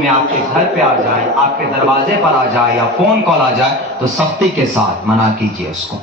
میں آپ کے گھر پہ آ جائے، آپ کے دروازے پر آ جائے یا فون کال آ جائے تو سختی کے ساتھ منع کیجئے اس کو.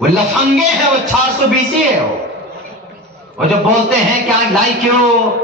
وہ لفنگے ہے، وہ 420 ہے. وہ جو بولتے ہیں کہ I like you,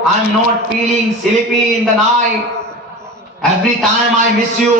I'm not feeling sleepy in the night, every time I miss you.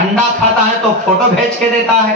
انڈا کھاتا ہے تو فوٹو بھیج کے دیتا ہے.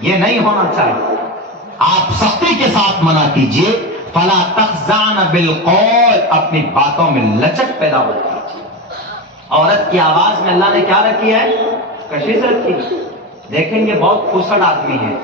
یہ نہیں ہونا چاہیے. آپ سختی کے ساتھ منع کیجئے. فَلَا تَخْزَعْنَ بِالْقَوْلِ، اپنی باتوں میں لچک پیدا ہوتی ہے. عورت کی آواز میں اللہ نے کیا رکھی ہے؟ کشش رکھی. دیکھیں گے بہت کھوسٹ آدمی ہے.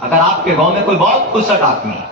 اگر آپ کے گاؤں میں کوئی بہت کھوسٹ آدمی ہے،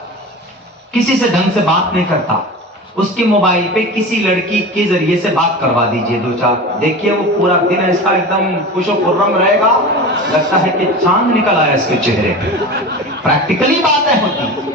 کسی سے ڈھنگ سے بات نہیں کرتا، اس کے موبائل پہ کسی لڑکی کے ذریعے سے بات کروا دیجئے دو چار. دیکھیے وہ پورا دن ایسا ایک دم خوش و خرم رہے گا، لگتا ہے کہ چاند نکل آیا اس کے چہرے پہ. پریکٹیکلی باتیں ہوتی.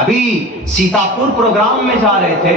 ابھی سیتاپور پروگرام میں جا رہے تھے،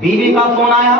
بیوی کا فون آیا.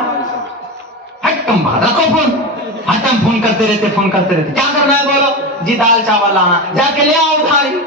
ہٹ کم بات رکھو فون. ہٹم فون کرتے رہتے. کیا کرنا ہے بولو؟ جی دال چاول لانا. جا کے لے آؤ بھائی.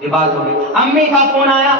یہ بات ہو گئی. امی کا فون آیا.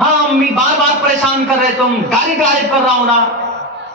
ہاں امی بار بار پریشان کر رہے، تم گالی ڈرائیو کر رہا ہوں نا.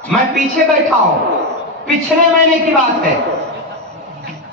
میں پیچھے بیٹھا ہوں، پچھلے مہینے کی بات ہے.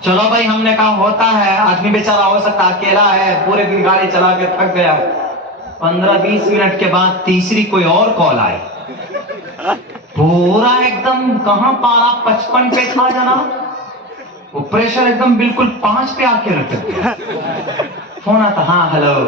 چلو بھائی، ہم نے کہا ہوتا ہے، آدمی بیچارہ ہو سکتا اکیلا ہے، پورے دن گاڑی چلا کے تھک گیا. 15-20 منٹ کے بعد تیسری کوئی اور کال آئی. پورا ایک دم کہاں پارا 55 پہ تھا جناب، وہ پریشر ایک دم بالکل 5 پہ آ کے رکھ دیا. فون آتا. ہاں ہلو،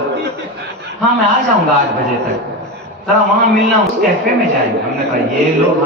ہاں میں آ جاؤں گا 8 بجے تک، ذرا وہاں ملنا، اس کیفے میں جائیں گے. ہم نے کہا یہ لوگ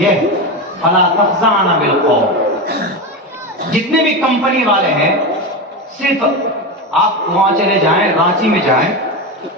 یہ فلا تخزعن بالقول. جتنے بھی کمپنی والے ہیں، صرف آپ وہاں چلے جائیں، رانچی میں جائیں،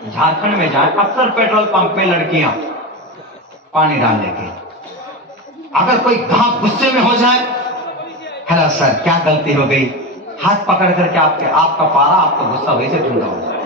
جھارکھنڈ میں جائیں، اکثر پیٹرول پمپ میں لڑکیاں پانی ڈالنے کے، اگر کوئی گاہک غصے میں ہو جائے، ہیلو سر کیا غلطی ہو گئی، ہاتھ پکڑ کر کے آپ کا پارا، آپ کا غصہ ویسے ٹھنڈا ہو جائے.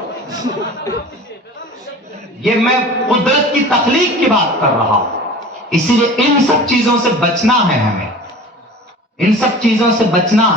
یہ میں قدرت کی تخلیق کی بات کر رہا ہوں. اسی لیے ان سب چیزوں سے بچنا ہے ہمیں، ان سب چیزوں سے بچنا.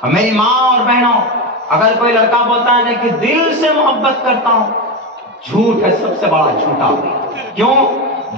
اور میری ماں اور بہنوں، اگر کوئی لڑکا بولتا ہے کہ دل سے محبت کرتا ہوں، جھوٹ ہے، سب سے بڑا جھوٹا. کیوں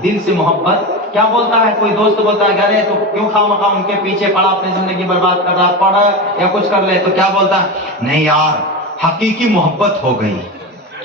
دل سے محبت؟ کیا بولتا ہے کوئی دوست بولتا ہے ارے تو کیوں خواہ ان کے پیچھے پڑا، اپنی زندگی برباد کر رہا، پڑھ یا کچھ کر لے، تو کیا بولتا ہے؟ نہیں یار، حقیقی محبت ہو گئی.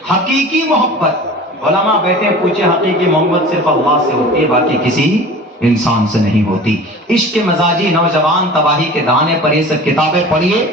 حقیقی محبت، علماء بیٹھے پوچھے، حقیقی محبت صرف اللہ سے ہوتی ہے، باقی کسی انسان سے نہیں ہوتی. عشق مزاجی نوجوان تباہی کے دانے پر یہ سب کتابیں پڑھیے،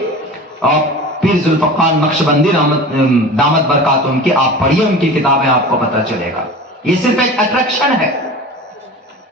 اور پیر ذوالفقار نقشبندی دامت برکاتہم کی آپ پڑھیے، ان کی کتابیں، آپ کو پتہ چلے گا. یہ صرف ایک اٹریکشن ہے،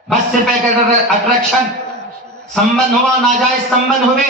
بس صرف ایک اٹریکشن. سمبند ہوا، ناجائز سمبند ہوئے،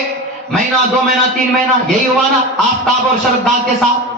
مہینہ 2 مہینہ 3 مہینہ، یہی ہوا نا آفتاب اور شرفدار کے ساتھ.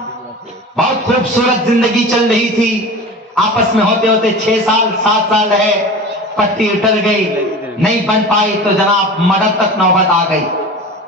بہت خوبصورت زندگی چل رہی تھی، آپس میں ہوتے ہوتے 6 سال 7 سال رہے، پٹی اٹل گئی، نہیں بن پائی تو جناب مرڈر تک نوبت آ گئی.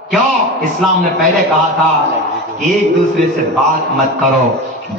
کیوں؟ اسلام نے پہلے کہا تھا کہ ایک دوسرے سے بات مت کرو.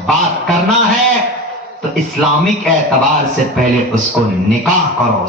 بات کرنا ہے تو اسلامک اعتبار سے پہلے اس کو نکاح کرو،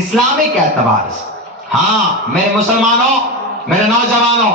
اسلامک اعتبار سے. ہاں میرے مسلمانوں، میرے نوجوانوں،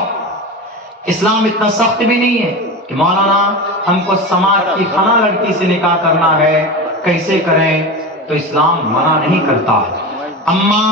اسلام اتنا سخت بھی نہیں ہے کہ مولانا ہم کو سماج کی فلاں لڑکی سے نکاح کرنا ہے، کیسے کریں؟ تو اسلام منع نہیں کرتا. اما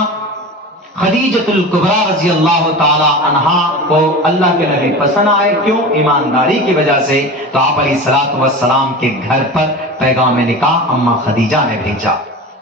خدیجۃ الکبریٰ رضی اللہ تعالی عنہا کو اللہ کے نبی پسند آئے. کیوں؟ ایمانداری کی وجہ سے. تو آپ علیہ الصلوۃ والسلام کے گھر پر پیغام نکاح اما خدیجہ نے بھیجا.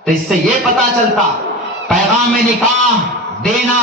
تو اس سے یہ پتا چلتا پیغام نکاح دینا،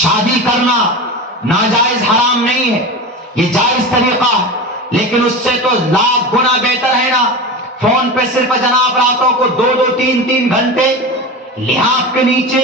شادی کرنا ناجائز حرام نہیں ہے، یہ جائز طریقہ ہے. لیکن اس سے تو لاکھ گنا بہتر ہے نا فون پہ صرف جناب راتوں کو 2-2 3-3 گھنٹے لحاف کے نیچے،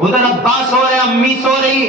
ادھر ابا سو رہے، امی سو رہی،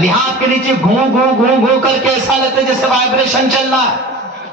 لحاف کے نیچے گھوں کر کے ایسا لگتا ہے جیسے وائبریشن چل رہا ہے.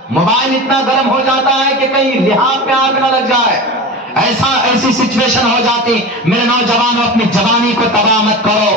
موبائل اتنا گرم ہو جاتا ہے کہ کہیں لحاف میں آگ نہ لگ جائے، ایسی سچویشن ہو جاتی. میرے نوجوانوں، اپنی جوانی کو تباہ مت کرو،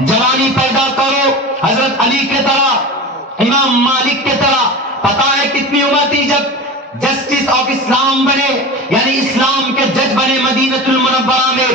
جوانی پیدا کرو حضرت علی کے طرح، امام مالک کے طرح. پتا ہے کتنی عمر تھی جب جسٹس آف اسلام بنے، یعنی اسلام کے جج بنے مدینہ المنورہ میں؟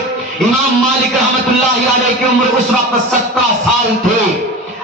امام مالک رحمت اللہ علیہ کی عمر اس وقت 17 سال تھے.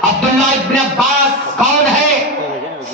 عبداللہ ابن عباس کون ہے؟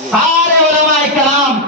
سارے علماء کرام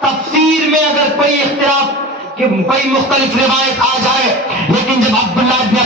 تفسیر میں اگر کوئی اختلاف کہ کوئی مختلف روایت آ جائے، لیکن جب عبداللہ ابن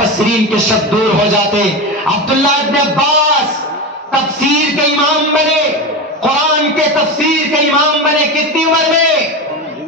مفسرین کے شک دور ہو جاتے. عبداللہ ابن عباس تفسیر کے امام بنے, قرآن کے تفسیر کے امام بنے. کتنی عمر میں؟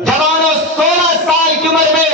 جوانوں 16 سال کی عمر میں.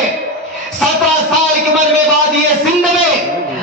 17 سال کی عمر میں وادی سندھ میں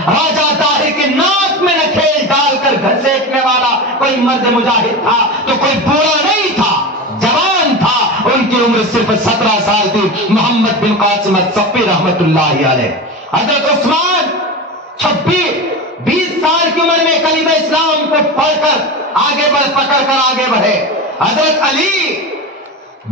راجہ طاہر کے ناک میں نکھیل ڈال کر گھسیٹنے والا کوئی مرد مجاہد تھا تو کوئی بوڑھا نہیں تھا, جوان تھا. ان کی عمر صرف 17 سال تھی. محمد بن قاسم الثقفی رحمت اللہ علیہ. حضرت عثمان 20 سال کی عمر میں کلمہ اسلام کو پڑھ کر آگے پکڑ کر آگے بڑھے. حضرت علی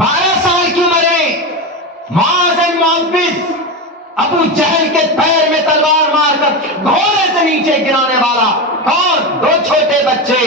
12 سال کی عمر میں معاذ بن معوذ ابو جہل کے پیر میں تلوار مار کر گھوڑے سے نیچے گرانے والا. کون؟ 2 چھوٹے بچے.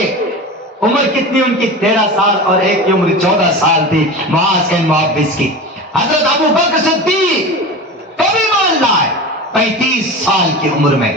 عمر کتنی ان کی؟ 13 سال اور ایک کی عمر 14 سال تھی, معاذ بن معوذ کی. حضرت ابو بکر صدیق کبھی مان لائے 35 سال کی عمر میں.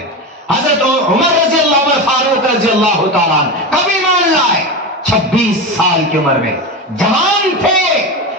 حضرت عمر رضی اللہ, عمر فاروق رضی اللہ تعالیٰ کبھی مان لائے 26 سال کی عمر میں. جوان تھے.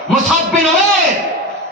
مصعب بن عمیر,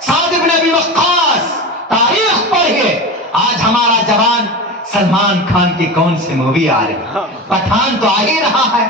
سعد بن ابی وقاص, تاریخ پڑھیے. آج ہمارا جوان سلمان خان کی کون سی مووی آ رہی؟ پٹھان تو آ ہی رہا ہے.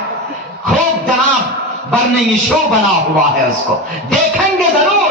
خوب جناب برننگ شو بنا ہوا ہے, اس کو دیکھیں گے ضرور.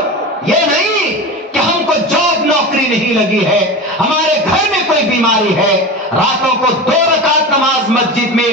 یہ نہیں کہ ہم کو جاب نوکری نہیں لگی ہے, ہمارے گھر میں کوئی بیماری ہے, راتوں کو 2 رکعت نماز مسجد میں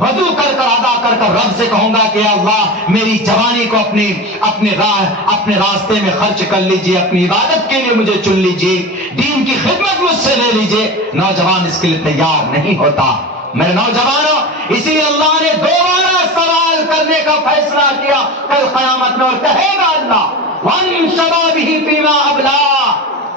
وضو کر کر ادا کر کر رب سے کہوں گا کہ اللہ میری جوانی کو اپنے راستے میں خرچ کر لیجئے, اپنی عبادت کے لیے مجھے چن لیجئے, دین کی خدمت مجھ سے لے لیجئے. نوجوان اس کے لیے تیار نہیں ہوتا. میرے نوجوانوں, اسی لیے اللہ نے دوبارہ سوال کرنے کا فیصلہ کیا کل قیامت میں, اور کہے گا اللہ وَمِن شَبَابِهِ فِيمَا أَبْلَىٰ.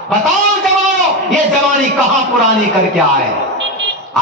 بتاؤ جوانوں یہ جوانی کہاں پرانی کر کے آئے؟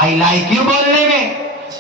آئی لائک یو بولنے میں,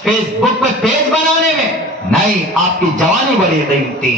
فیس بک پہ پیج بنانے میں نہیں. آپ کی جوانی بڑی قیمتی.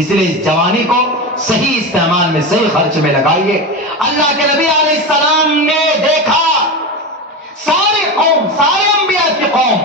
اس لیے اس جوانی کو صحیح استعمال میں, صحیح خرچ میں لگائیے. اللہ کے نبی علیہ السلام نے دیکھا سارے انبیاء کی قوم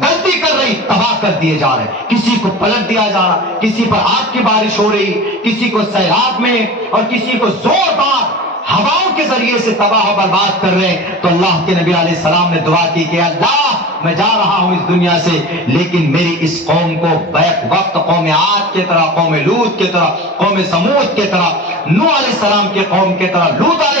غلطی کر رہی, تباہ کر دیے جا رہے. کسی کو پلٹ دیا جا رہا, کسی پر آگ کی بارش ہو رہی, کسی کو سیلاب میں اور کسی کو زوردار ہواؤں کے ذریعے سے تباہ و برباد کر رہے. تو اللہ کے نبی علیہ السلام نے دعا کی کہ اللہ میں جا رہا ہوں اس دنیا سے, لیکن میری اس قوم کو بیک وقت قوم عاد کی طرح, قوم لوط کی طرح, قوم سمود کی طرح, نوح علیہ السلام کی قوم کی طرح, لوط علیہ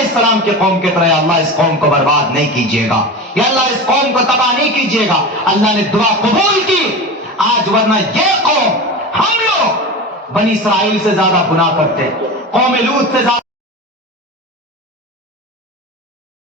السلام کی قوم کی طرح, یا اللہ اس قوم کو برباد نہیں کیجیے گا, یا اللہ اس قوم کو تباہ نہیں کیجیے گا. اللہ نے دعا قبول کی. آج ورنہ یہ قوم, ہم لوگ بنی اسرائیل سے زیادہ گناہ کرتے, قوم لوط سے زیادہ